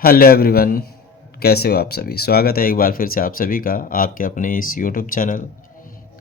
Hello everyone, कैसे हो आप सभी। स्वागत है एक बार फिर से आप सभी का आपके अपने इस यूट्यूब चैनल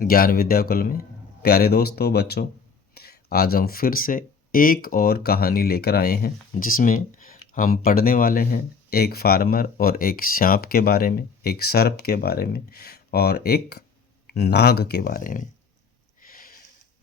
ज्ञान विद्या कुल में। प्यारे दोस्तों, बच्चों, आज हम फिर से एक और कहानी लेकर आए हैं जिसमें हम पढ़ने वाले हैं एक फार्मर और एक सांप के बारे में, एक सर्प के बारे में और एक नाग के बारे में।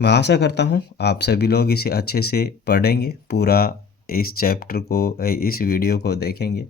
मैं आशा करता हूँ आप सभी लोग इसे अच्छे से पढ़ेंगे, पूरा इस चैप्टर को, इस वीडियो को देखेंगे।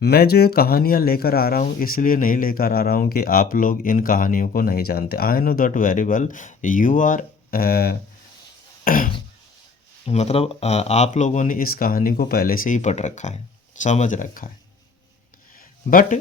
मैं जो ये कहानियाँ लेकर आ रहा हूँ इसलिए नहीं लेकर आ रहा हूँ कि आप लोग इन कहानियों को नहीं जानते। I know that very well you are मतलब आप लोगों ने इस कहानी को पहले से ही पढ़ रखा है, समझ रखा है। बट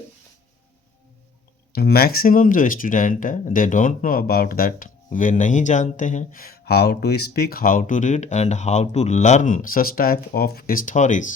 मैक्सिमम जो स्टूडेंट है they don't know about that. वे नहीं जानते हैं how to speak, how to read and how to learn such type of stories.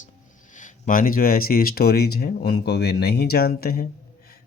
मानी जो ऐसी स्टोरीज हैं उनको वे नहीं जानते हैं।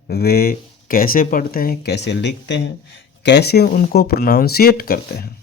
वे कैसे पढ़ते हैं, कैसे लिखते हैं, कैसे उनको प्रोनाउंसिएट करते हैं।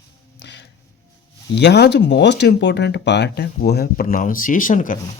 यहाँ जो मोस्ट इम्पोर्टेंट पार्ट है वो है प्रोनाउंसिएशन करना,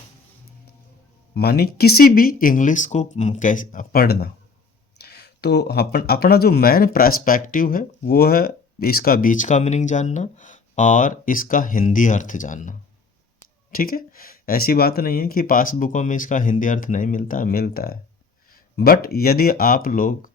मानी किसी भी इंग्लिश को कैसे पढ़ना। तो अपना जो मेन पर्सपेक्टिव है वो है इसका बीच का मीनिंग जानना और इसका हिंदी अर्थ जानना। ठीक है, ऐसी बात नहीं है कि पासबुकों में इसका हिंदी अर्थ नहीं मिलता है, मिलता है। बट यदि आप लोग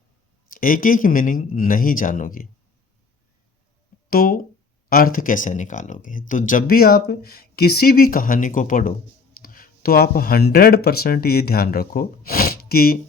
एक एक मीनिंग नहीं जानोगे तो अर्थ कैसे निकालोगे। तो जब भी आप किसी भी कहानी को पढ़ो तो आप 100% ये ध्यान रखो कि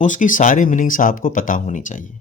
उसकी सारी मीनिंग्स आपको पता होनी चाहिए।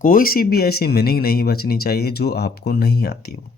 कोई सी भी ऐसी मीनिंग नहीं बचनी चाहिए जो आपको नहीं आती हो।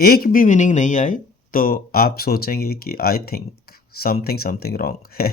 एक भी मीनिंग नहीं आई तो आप सोचेंगे कि I think something something wrong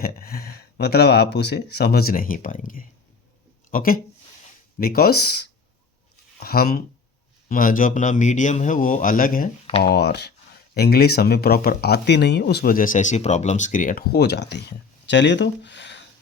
मतलब आप उसे समझ नहीं पाएंगे। ओके, बिकॉज हम जो अपना मीडियम है वो अलग है और इंग्लिश हमें प्रॉपर आती नहीं है, उस वजह से ऐसी प्रॉब्लम्स क्रिएट हो जाती हैं। चलिए तो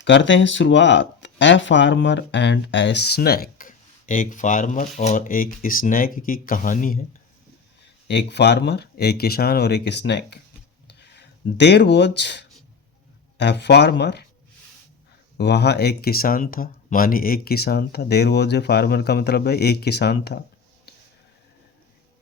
करते हैं शुरुआत। A farmer and A snack. एक फार्मर और एक स्नैक की कहानी है। एक फार्मर, एक किसान और एक snake. There was a farmer, वहाँ एक किसान था, मानी एक किसान था। देयर वॉज ए फार्मर का मतलब है एक किसान था।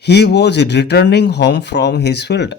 He was returning home from his field.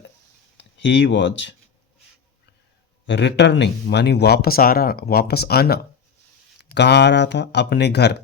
He was returning मानी वापस आ रहा, वापस आना। कहाँ आ रहा था? अपने घर।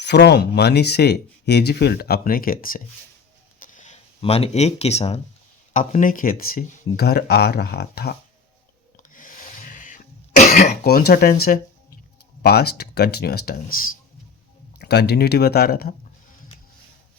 From मानी से, his field अपने खेत से। मानी एक किसान अपने खेत से घर आ रहा था। कौन सा टेंस है? पास्ट कंटिन्यूअस टेंस, कंटिन्यूटी बता रहा था।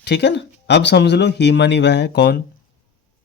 ठीक है ना। अब समझ लो, ही मानी वह है कौन?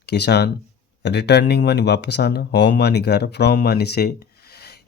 किसान। रिटर्निंग मानी वापस आना, होम मानी घर, फ्रॉम मानी से,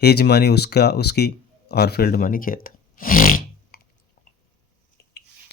हिज मानी उसका, उसकी, और फील्ड मानी खेत।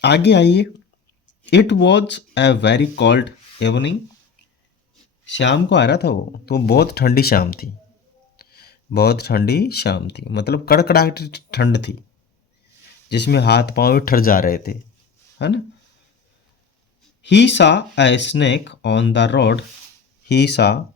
आगे आइए। It was a very cold evening. शाम को आ रहा था वो, तो बहुत ठंडी शाम थी। बहुत ठंडी शाम थी मतलब कड़कड़ाहट ठंड थी जिसमें हाथ पांव ठर जा रहे थे, है ना। He saw a snake on the road. He saw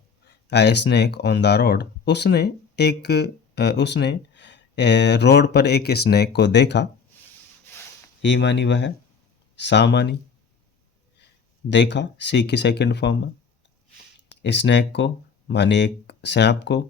a snake on the road. उसने एक उसने रोड पर एक स्नेक को देखा। ही मानी वह, सा मानी देखा, सी की सेकंड फॉर्म है। स्नेक को मानी एक सांप को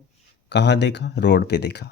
कहाँ देखा? रोड पे देखा।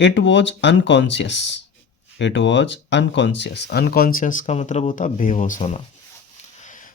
It was unconscious. It was unconscious. Unconscious का मतलब होता बेहोश होना।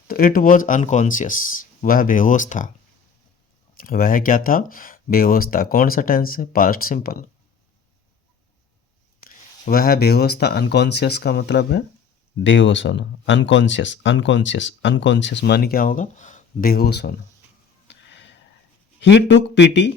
तो इट वॉज अनकॉन्शियस, वह बेहोश था। वह क्या था? बेहोश था। कौन सा टेंस है? Past simple. वह बेहोश था। अनकॉन्शियस का मतलब है बेहोश होना। अनकॉन्शियस, अनकॉन्शियस, अनकॉन्शियस मानी क्या होगा? बेहोश होना। ही टुक पिटी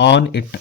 ऑन इट।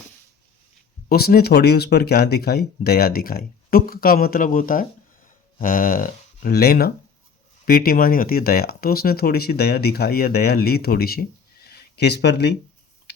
उसने थोड़ी उस पर क्या दिखाई? दया दिखाई। टुक का मतलब होता है लेना। पीटी मानी होती है दया। तो उसने थोड़ी सी दया दिखाई या दया ली थोड़ी सी। किस पर ली?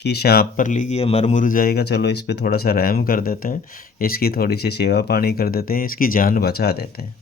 कि सांप पर ली कि ये मर मुर जाएगा, चलो इस पर थोड़ा सा रहम कर देते हैं, इसकी थोड़ी सी सेवा पानी कर देते हैं, इसकी जान बचा देते हैं।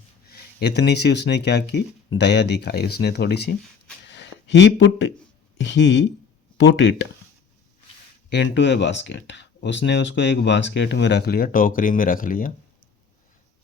इतनी सी उसने क्या की? दया दिखाई उसने थोड़ी सी। He put he put it into a basket, उसने उसको एक बास्केट में रख लिया, टोकरी में रख लिया।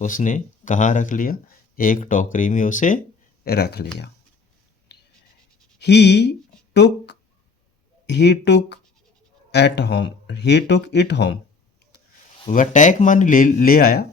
उसने कहाँ रख लिया? एक टोकरी में उसे रख लिया। He took he took at home he took it home, वह टैग मान ले आया,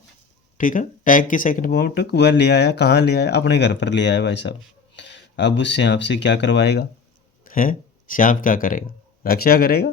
ठीक है, टैग की सेकंड फॉर्म टुक, वह ले आया, कहाँ ले आया? अपने घर पर ले आया भाई साहब। अब उस सांप से क्या करवाएगा? हैं, सांप क्या करेगा? रक्षा करेगा।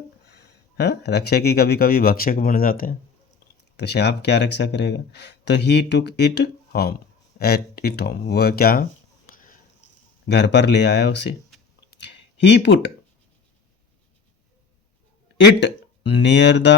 हाँ, रक्षा की कभी कभी भक्षक बन जाते हैं, तो सांप क्या रक्षा करेगा? तो he took it home at it home, वह क्या घर पर ले आया उसे। He put it near the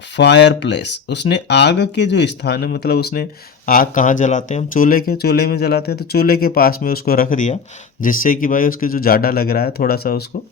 fireplace, उसने आग के जो स्थान है, मतलब उसने आग कहाँ जलाते हैं हम? चूल्हे में जलाते हैं, तो चूल्हे के पास में उसको रख दिया, जिससे कि भाई उसके जो जाडा लग रहा है थोड़ा सा उसको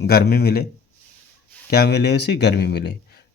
गर्मी मिले। क्या मिले उसे? गर्मी मिले।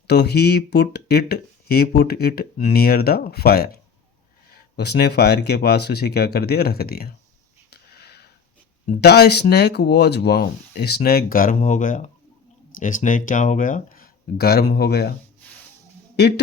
तो he put it near the fire, उसने फायर के पास उसे क्या कर दिया? रख दिया। The snake was warm, snake गर्म हो गया। स्नैक क्या हो गया? गर्म हो गया। इट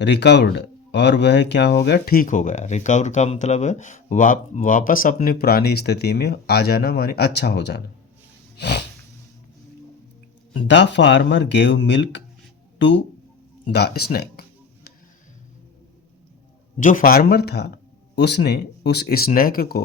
रिकवर्ड, और वह क्या हो गया? ठीक हो गया। रिकवर का मतलब है वापस अपनी पुरानी स्थिति में आ जाना, माने अच्छा हो जाना। The farmer gave milk to the snake, जो फार्मर था उसने उस स्नैक को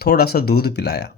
थोड़ा सा दूध पिलाया।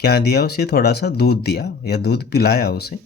क्या दिया उसे? थोड़ा सा दूध दिया या दूध पिलाया उसे।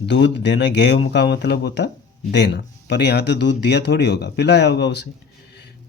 दूध देना, गेव का मतलब होता देना, पर यहाँ तो दूध दिया थोड़ी होगा, पिलाया होगा उसे,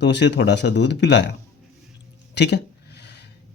तो उसे थोड़ा सा दूध पिलाया। ठीक है।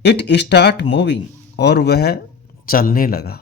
इट स्टार्ट मूविंग, और वह चलने लगा,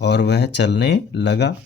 और वह चलने लगा।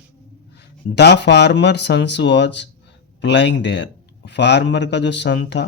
The farmer sons was playing there, farmer का जो सन था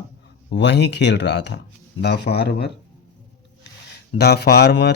वहीं खेल रहा था। The farmer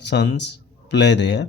sons play there,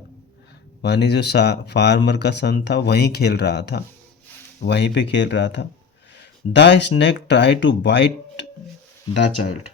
मानी जो फार्मर का सन था वहीं खेल रहा था, वहीं पे खेल रहा था। The snake try to bite the child,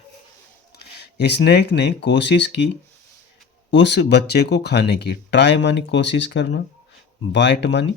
snake ने कोशिश की उस बच्चे को खाने की। ट्राई मानी कोशिश करना, बाइट मानी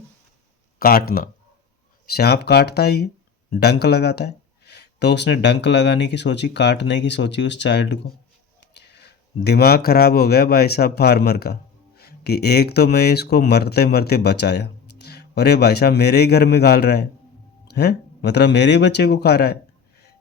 काटना। सांप काटता ही है, डंक लगाता है, तो उसने डंक लगाने की सोची, काटने की सोची उस चाइल्ड को। दिमाग खराब हो गया भाई साहब फार्मर का, कि एक तो मैं इसको मरते मरते बचाया, और ये भाई साहब मेरे ही घर में गाल रहा है, हैं, मतलब मेरे ही बच्चे को खा रहा है,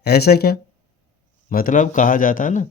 ऐसा क्या? मतलब कहा जाता है ना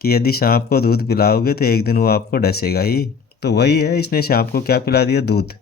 कि यदि सांप को दूध पिलाओगे तो एक दिन वो आपको डसेगा ही, तो वही है, इसने सांप को क्या पिला दिया? दूध,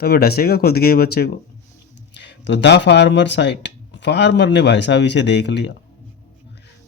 तो वो डसेगा खुद के ही बच्चे को। तो द फार्मर साइट, फार्मर ने भाई साहब इसे देख लिया,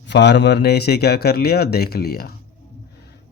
फार्मर ने इसे क्या कर लिया? देख लिया।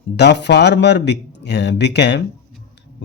The farmer became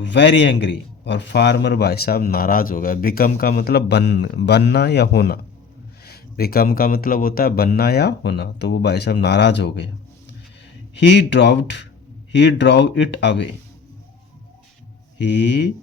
very angry, और फार्मर भाई साहब नाराज हो गया। बिकम का मतलब बनना या होना, बिकम का मतलब होता है बनना या होना, तो वो भाई साहब नाराज हो गया। He drove it away, he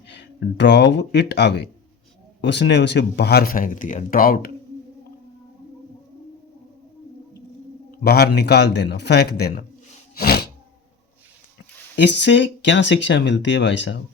drove it away, उसने उसे बाहर फेंक दिया। ड्राउट, बाहर निकाल देना, फेंक देना। इससे क्या शिक्षा मिलती है भाई साहब?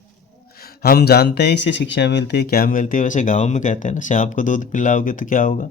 हम जानते हैं इससे शिक्षा मिलती है, क्या मिलती है? वैसे गांव में कहते हैं ना, सांप को दूध पिलाओगे तो क्या होगा?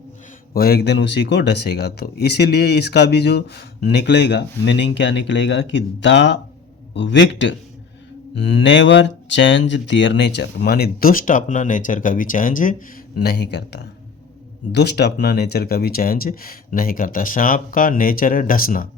वो एक दिन उसी को डसेगा। तो इसीलिए इसका भी जो निकलेगा मीनिंग क्या निकलेगा कि the विक्ट never change their nature, मानी दुष्ट अपना नेचर कभी चेंज नहीं करता, दुष्ट अपना नेचर कभी चेंज नहीं करता। सांप का नेचर है डसना,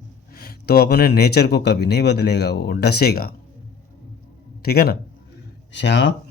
तो अपने नेचर को कभी नहीं बदलेगा, वो डसेगा। ठीक है ना, सांप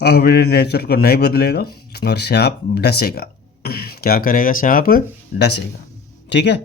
अपने नेचर को नहीं बदलेगा और सांप डसेगा। क्या करेगा? सांप डसेगा। ठीक है,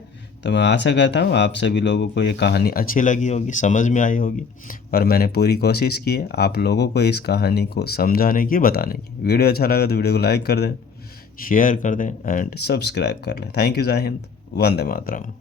तो मैं आशा करता हूँ आप सभी लोगों को ये कहानी अच्छी लगी होगी, समझ में आई होगी, और मैंने पूरी कोशिश की है आप लोगों को इस कहानी को समझाने की, बताने की। वीडियो अच्छा लगा तो वीडियो को लाइक कर दें, शेयर कर दें एंड सब्सक्राइब कर लें। थैंक यू, जय हिंद, वंदे मातरम।